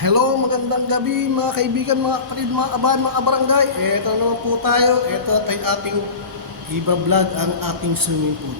Hello, magandang gabi mga kaibigan, mga kapatid, mga kabahan, mga kabarangay. Eto naman po tayo. Eto tayo ating iba-vlog ang ating swimming pool.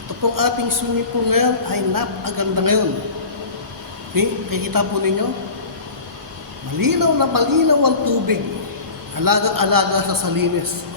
Ito pong ating swimming pool ngayon ay napakaganda ngayon. Okay, kikita po ninyo. Malinaw na malinaw ang tubig. Alagang-alaga sa salinis.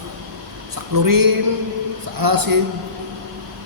Sa chlorine, sa acid,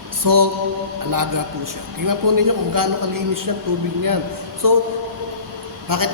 salt, alaga po siya. Tingnan po ninyo kung gaano kalinis yung tubig niyan. So, bakit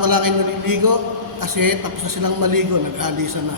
wala kayong naliligo? Kasi tapos na silang maligo, nag-alisa na.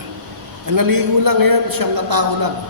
Ang naligo lang ngayon, siyang katao lang.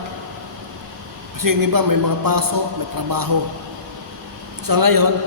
Kasi di ba, may mga pasok, may trabaho. So ngayon,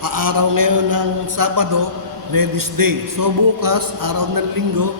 araw ngayon ng Sabado, Ladies Day. So bukas, araw ng Linggo,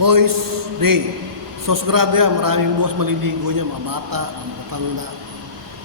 Boys Day. So sigurado yan, maraming bukas maliligo niya, mga bata, mga matanda.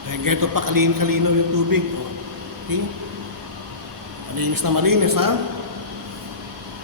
Kaya ganito pa kalinaw yung tubig. Okay? Malinis na malinis, ha?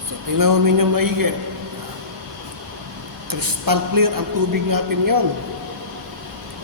So, tingnan mo ninyo maigi. Crystal clear ang tubig natin yon.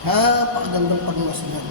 Napakagandang pagmasdan.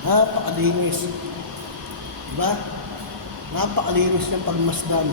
Napakalinis. Diba? Napakalinis ng pagmasdan.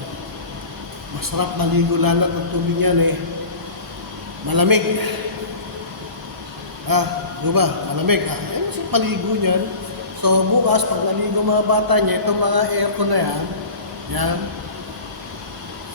Masarap maligo lalat ang tubig yan eh. Malamig. Diba? Malamig. Yan kasi paligo niyan. So bukas, pag naligo mga bata niya, itong mga aircon na yan,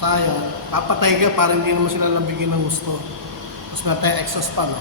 sayang, papatay ka para hindi naman sila nabigyan ng gusto. Tapos may tayo exhaust pan.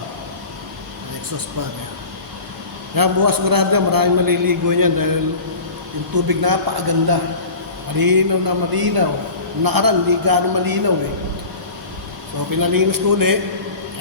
Exhaust pan. Kaya bukas marami, maraming maliligo niyan dahil yung tubig napakaganda. Malinaw na malinaw. Nakaraan, hindi gano'ng malinaw eh. So pinalinis ko ulit.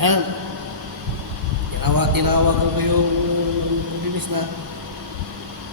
Yan. Tinawagan ko yung bilis na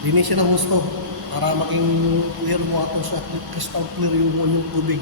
linis siya ng gusto para maging clear mo ato siya, crystal clear yung tubig.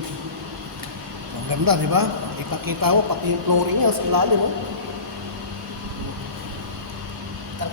Ang ganda, di ba? Kita-kita mo, pati yung flooring niya sa ilalim mo.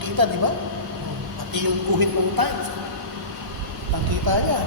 Kita, di ba? Pati yung guhit ng tiles. Kita niya.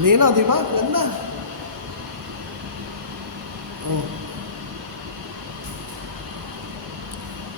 Lino, di ba? Ganda.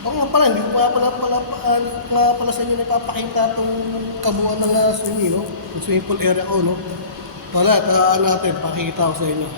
Oo nga pala, hindi ko pala sa inyo napapakita itong kabuuan ng swimming, no? Yung swimming pool area ko, no? Pala, natin, pakikita ko sa inyo.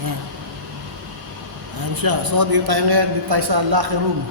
Ayan. Ayan siya. So, dito tayo ngayon, dito tayo sa locker room.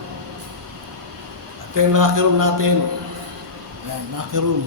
Ito yung locker room natin. Ayan, locker room.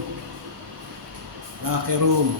Locker room.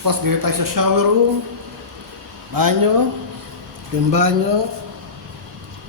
Tapos, dito tayo sa shower room. Banyo. Yung banyo.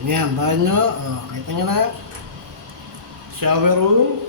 Yan, banyo. Kita nyo na. Shower room.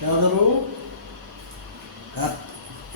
Shower room. At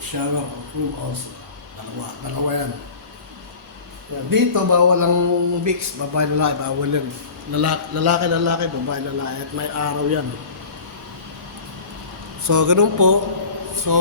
shower room also. Dalawa yan. Dito, bawal ang mix. Babae, lalaki, bawal yan. Lalaki, babae, lalaki. At may araw yan. So, ganun po. So,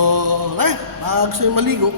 gusto yung maligo.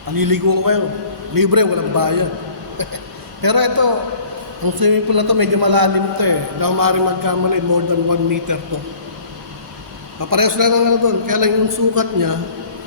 Paliligo ko kayo. Libre, walang bayad. Pero ito, ang swimming pool na to medyo malalim to eh. Hindi ako maaaring magkamali, more than 1 meter to. Paparehos lang ang ano doon. Kaya lang yung sukat niya,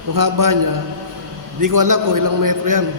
yung haba niya, hindi ko alam kung ilang metro yan.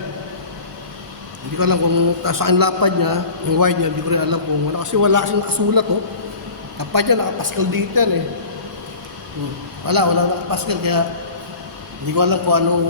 Hindi ko alam kung saan lapad niya, yung wide niya, hindi ko rin alam kung wala. Kasi wala kasing nakasulat oh. Tapad niya, nakapascal dito yan eh. Wala nakapascal kaya hindi ko alam kung anong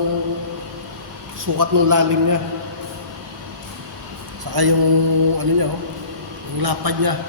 sukat ng lalim niya. Saka yung ano niya, yung lapad niya.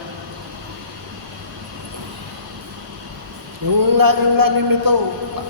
Yung lalim nito,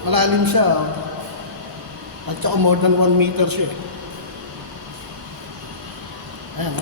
malalim siya. At saka more than 1 meter siya. Ayan,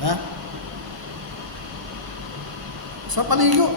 ha? Sa paligo.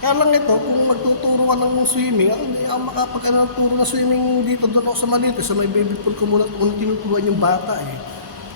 Kaya lang ito, kung magtuturo ka ng swimming, hindi ako makapag-turo na swimming dito doon ako sa Malite. Sa may baby pool ko muna tinuturuan yung bata eh.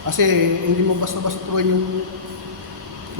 Kasi hindi mo basta-basta turuan yung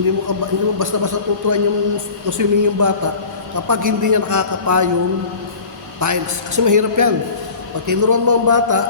hindi mo basta-basta tuturuan yung swimming yung bata kapag hindi niya nakakapa yung tiles. Kasi mahirap yan. Pag tinuruan mo ang bata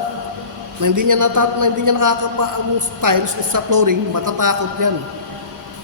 na hindi niya nakakapa ang tiles sa flooring, matatakot yan.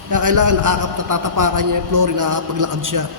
Kaya kailangan natatapakan niya yung flooring, nakakapaglakad siya.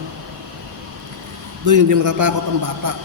Doon hindi matatakot ang bata.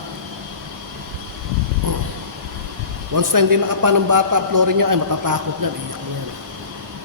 Once na hindi nakapa ng bata, flooring niya, ay matatakot yan, iyak na yan.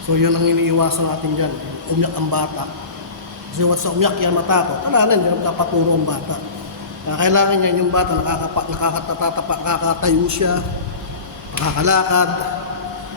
So yun ang iniiwasan natin dyan, umiyak ang bata. Kasi once na umiyak yan, matakot, wala na, hindi na magpapaturo ang bata. Kailangan niya yung bata, nakakatayo siya, nakakalakad.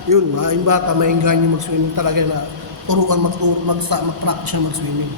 Yun, yung bata, mainggan yung mag-swimming talaga na turuan mag-practice siya mag-swimming.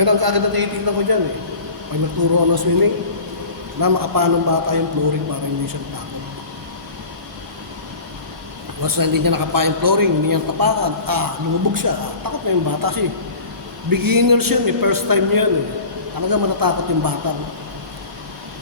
Yan ang kagad na tinitignan ko dyan eh. Pag nagturo ako ng swimming, na makapanong bata yung flooring para hindi siya takot. Once na hindi niya nakapa yung flooring, hindi niya tapakan, lumubog siya, takot na yung bata kasi beginner siya, first time yan eh. Talaga matatakot yung bata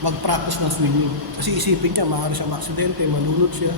mag-practice ng swimming. Kasi isipin niya, maaari siya ma-aksidente, malunod siya.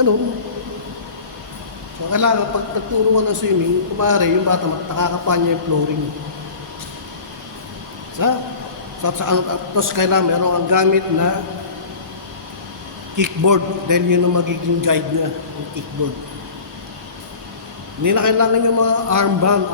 Ganun. So kailangan, pag nagturo ka ng swimming, kumari yung bata, nakakapa niya yung flooring. Tapos kailangan meron kang gamit na kickboard. Then yun ang magiging guide niya, yung kickboard. Hindi na kailangan yung mga armband,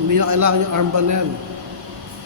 hindi na kailangan yung armband na yan.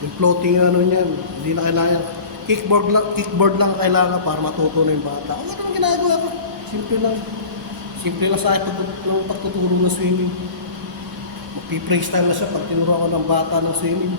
Yung floating ano niyan, hindi na kailangan. Kickboard lang kailangan para matuto na yung bata. Ano naman ginagawa ko? Simple lang. Simple lang sa akin pagtuturo ng swimming. Magpi-freestyle na siya pag tinuro ako ng bata ng swimming.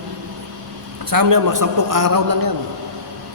Sa amin, mga 10 araw lang yan.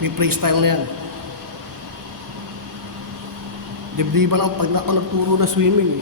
Pre-freestyle na yan. Dibdiban ako pag nagturo na swimming.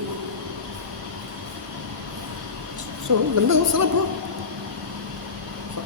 So, ganda ko, sarap po.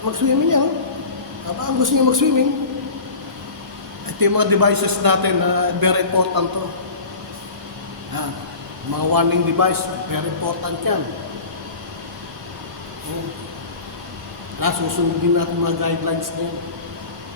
Mag-swimming yan. Ang gusto niyo mag-swimming. Ito yung mga devices natin na very important to. Yan. Mga warning device, very important yan. Susundin natin mga guidelines na yun.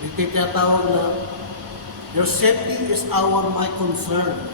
Ito yung tinatawag na your safety is my concern.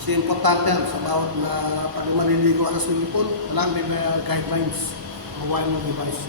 Kasi importante yan sa bawat na pag maliligo ka sa swimming pool, walang din na guidelines o warning device.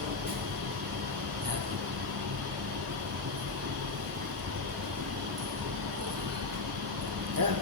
Yan.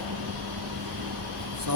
So,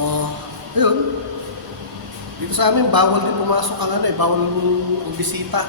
ayun. Dito sa amin, bawal din pumasok ang bawal ang bisita.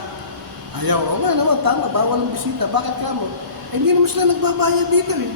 Ayaw, nga naman, tama, bawal ang bisita. Bakit ka mo? Hindi naman sila nagbabayad dito eh.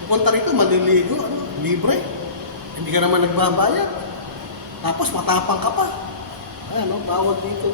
Pupunta rito, maliligo, libre. Hindi ka naman nagbabayad. Tapos matapang ka pa. Bawal dito.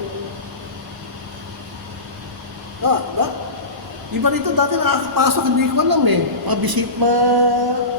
Iba rito, dati nakakapasok, hindi ko alam eh.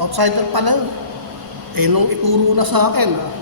Outsider pa lang. Nung ituro na sa akin,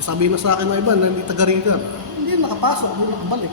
sabi na sa akin ng iba na hindi taga-Riga, hindi nakapasok, hindi nakabalik.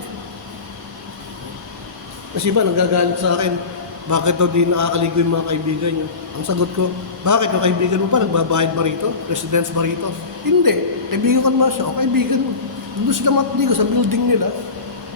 Kasi iba nagagalit sa akin, bakit daw di nakakaligo yung mga kaibigan nyo? Ang sagot ko, bakit yung kaibigan mo pa nagbabayad ba rito? Residence ba rito? Hindi, kaibigan ko naman siya, o kaibigan mo. Doon sila maligo sa building nila.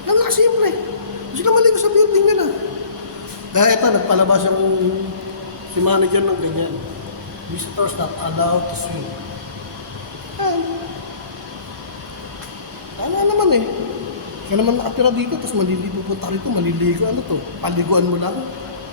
Yan lang simple. Doon sila maligo sa building nila. Kaya ito, nagpalabas yung si manager ng ganyan. Visitors not allowed to swim. Ano naman eh. Kaya naman nakatira dito, tapos maliligo punta rito, maliligo, paliguan mo lang,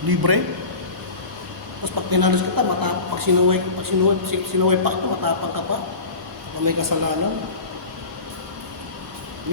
libre. Tapos pag tinalos kita, pag sinuway pa kita, matapang ka pa. Kung may kasalanan.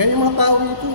Yan yung mga tao dito.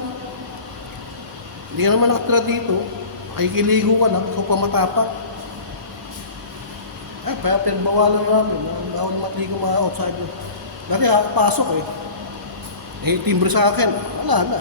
Hindi ka naman nakatira dito, makikiligo ka lang, ikaw pa matapang. Kaya pinagbawalan namin, bawal matligo mga outsider. Dati pasok eh. Timbre sa akin, wala na.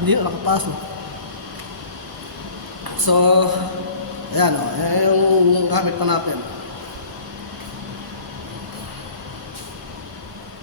Hindi na nakapasok. So, ayan yung gamit pa natin.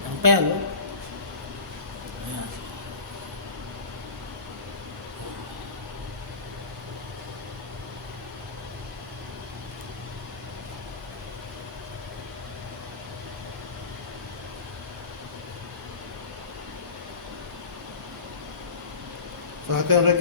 Yung pen, Ayan.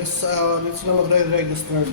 So, dito sila magre-register.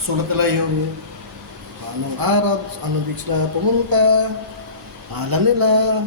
Sulat nila yung anong araw, anong date sila pumunta, alam nila,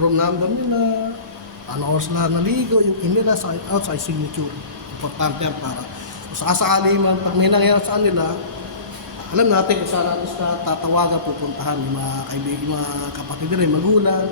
room number nila, anong oras sila naligo, yung in nila, outside signature. Importante yan para sa kasakali man, pag may nangyayari sa kanila, alam natin kung saan natin sila tatawagan, pupuntahan, yung mga kaibigan, mga kapatid nila, yung magulang,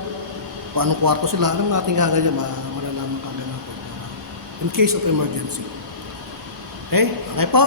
kung anong kwarto sila, alam natin kagad yan, malalaman kagad natin. In case of emergency. Okay? Okay po?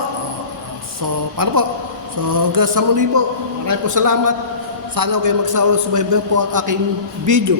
So, paano po? So hanggang sa muli po, maraming po salamat. Sana kayo magsawa subaybayan po ang aking video.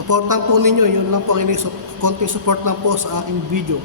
Supportan po ninyo, yun lang po ang konting support lang po sa aking video.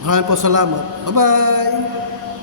Maraming po salamat. Bye-bye!